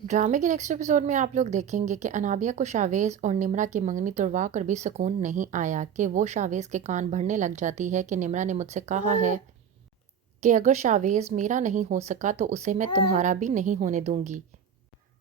ड्रामे के next episode में आप लोग देखेंगे कि अनाबिया को शावेज और निम्रा की मंगनी तुड़वा कर भी सुकून नहीं आया कि वो शावेज के कान भरने लग जाती है कि निम्रा ने मुझसे कहा है कि अगर शावेज मेरा नहीं हो सका तो उसे मैं तुम्हारा भी नहीं होने दूंगी।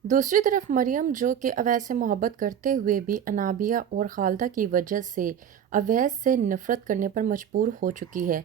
दूसरी तरफ मरियम जो कि अवैस से मोहब्बत करते हुए भी अनाबिया और खालदा की वजह से अवैस से नफरत करने पर मजबूर हो चुकी है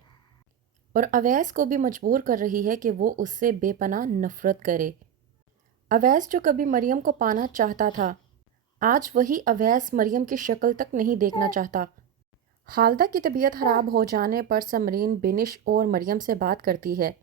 और अवैस को भी मजबूर कर रही है कि वो उससे बेपनाह नफरत करे। अवैस जो कभी मरियम को पाना चाहता था, आज वही अवैस मरियम की शक्ल तक नहीं देखना चाहता। खालदा की तबीयत खराब हो जाने पर समरीन बिनिश और मरियम से बात करती है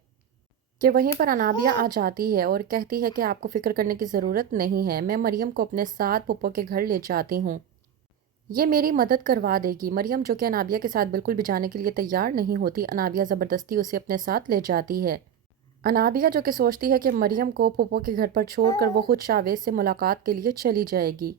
कि वहीं पर अनाबिया आ जाती है और कहती है कि आपको फिक्र करने की ज़रूरत नहीं है, मैं मरियम को अपने साथ पुप्पो के घर ले जाती हूँ, ये मेरी मदद करवा देगी। मरियम जो कि अनाबिया के साथ बिल्कुल भी जाने के लिए तैयार नहीं होती, अनाबिया ज़बरदस्ती उसे अपने साथ ले जाती है। अनाबिया जो कि सोचती है कि मरियम को पुप्पो के घर पर छोड़कर वो खुद शावेज से मुलाकात के लिए चली जाएगी।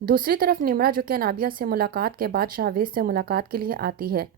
दूसरी तरफ निम्रा जो कि अनाबिया से मुलाकात के बाद शावेज से मुलाकात के लिए आती है।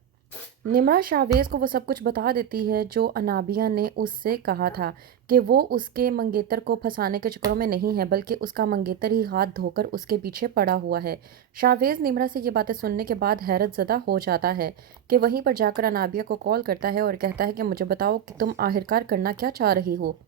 निम्रा शावेज को वो सब कुछ बता देती है जो अनाबिया ने उससे कहा था कि वो उसके मंगेतर को फंसाने के चक्करों में नहीं है, बल्कि उसका मंगेतर ही हाथ धोकर उसके पीछे पड़ा हुआ है। शावेज निम्रा से ये बातें सुनने के बाद हैरत ज़दा हो जाता है कि वहीं पर जाकर अनाबिया को कॉल करता है और कहता है कि मुझे बताओ कि तुम आखिरकार करना क्या चाह रही हो।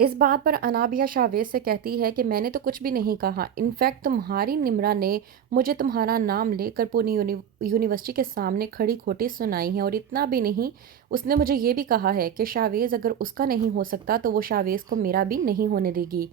इस बात पर अनाबिया शावेज से कहती है कि मैंने तो कुछ भी नहीं कहा, इनफैक्ट तुम्हारी निम्रा ने मुझे तुम्हारा नाम लेकर पूरी यूनिवर्सिटी के सामने खड़ी खोटी सुनाई है, और इतना भी नहीं, उसने मुझे ये भी कहा है कि शावेज अगर उसका नहीं हो सकता तो वो शावेज को मेरा भी नहीं होने देगी।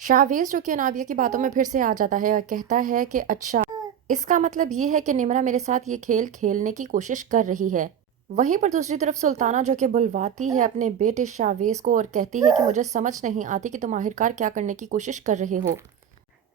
शावेज जो कि अनाबिया की बातों में फिर से आ जाता है और कहता है कि अच्छा, इसका मतलब ये है कि निम्रा मेरे साथ ये खेल खेलने की कोशिश कर रही है। वहीं पर दूसरी तरफ सुल्ताना जो कि बुलवाती है अपने बेटे शावेज को और कहती है कि मुझे समझ नहीं आती कि तुम आखिरकार क्या करने की कोशिश कर रहे हो।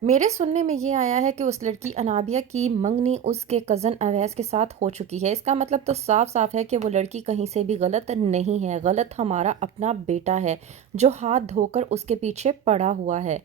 मेरे सुनने में ये आया है कि उस लड़की अनाबिया की मंगनी उसके कज़न अवैस के साथ हो चुकी है। इसका मतलब तो साफ साफ है कि वो लड़की कहीं से भी गलत नहीं है, गलत हमारा अपना बेटा है जो हाथ धोकर उसके पीछे पड़ा हुआ है।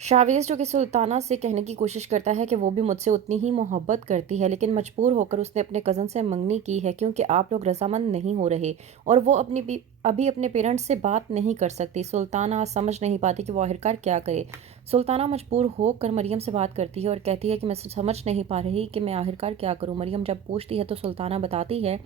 शावेज जो कि सुल्ताना से कहने की कोशिश करता है कि वो भी मुझसे उतनी ही मोहब्बत करती है, लेकिन मजबूर होकर उसने अपने कज़न से मंगनी की है क्योंकि आप लोग रजामंद नहीं हो रहे और वो अभी अपने पेरेंट्स से बात नहीं कर सकती। सुल्ताना समझ नहीं पाती कि वो आखिरकार क्या करे। सुल्ताना मजबूर होकर मरियम से बात करती है और कहती है कि मैं समझ नहीं पा रही कि मैं आखिरकार क्या करूँ। मरियम जब पूछती है तो सुल्ताना बताती है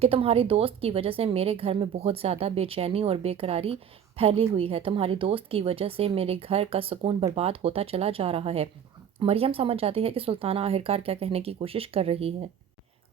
कि तुम्हारी दोस्त की वजह से मेरे घर में बहुत ज़्यादा बेचैनी और बेकरारी फैली हुई है, तुम्हारी दोस्त की वजह से मेरे घर का सुकून बर्बाद होता चला जा रहा है। मरियम समझ जाती है कि सुल्ताना आखिरकार क्या कहने की कोशिश कर रही है।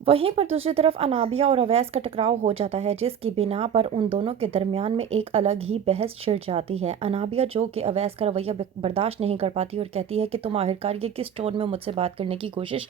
वहीं पर दूसरी तरफ अनाबिया और अवैस का टकराव हो जाता है, जिसकी बिना पर उन दोनों के दरमियान में एक अलग ही बहस छिड़ जाती है। अनाबिया जो कि अवैस का रवैया बर्दाश्त नहीं कर पाती और कहती है कि तुम आखिरकार ये किस टोन में मुझसे बात करने की कोशिश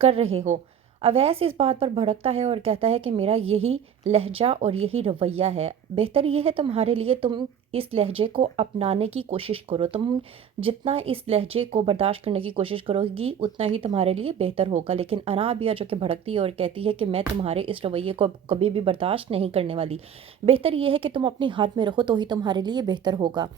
कर रहे हो। अवैस इस बात पर भड़कता है और कहता है कि मेरा यही लहजा और यही रवैया है, बेहतर ये है तुम्हारे लिए तुम इस लहजे को अपनाने की कोशिश करो। तुम जितना इस लहजे को बर्दाश्त करने की कोशिश करोगी उतना ही तुम्हारे लिए बेहतर होगा। लेकिन अनाबिया जो कि भड़कती है और कहती है कि मैं तुम्हारे इस रवैये को कभी भी बर्दाश्त नहीं करने वाली, बेहतर ये है कि तुम अपनी हद में रहो तो ही तुम्हारे लिए बेहतर होगा।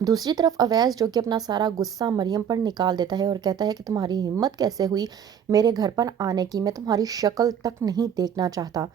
दूसरी तरफ अवैस जो कि अपना सारा गुस्सा मरियम पर निकाल देता है और कहता है कि तुम्हारी हिम्मत कैसे हुई मेरे घर पर आने की, मैं तुम्हारी शक्ल तक नहीं देखना चाहता।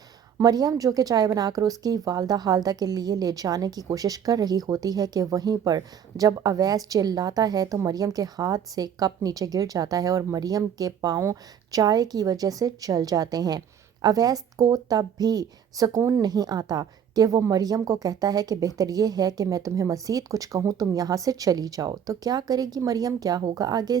मरियम जो कि चाय बनाकर उसकी वालदा हालदा के लिए ले जाने की कोशिश कर रही होती है कि वहीं पर जब अवैस चिल्लाता है तो मरियम के हाथ से कप नीचे गिर जाता है और मरियम के पाँव चाय की वजह से जल जाते हैं। अवैस को तब भी सुकून नहीं आता कि वो मरियम को कहता है कि बेहतर ये है कि मैं तुम्हें मज़ीद कुछ कहूँ, तुम यहाँ से चली जाओ। तो क्या करेगी मरियम, क्या होगा आगे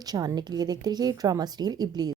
जानने के लिए देखते रहिए ड्रामा सीरियल इब्लीस।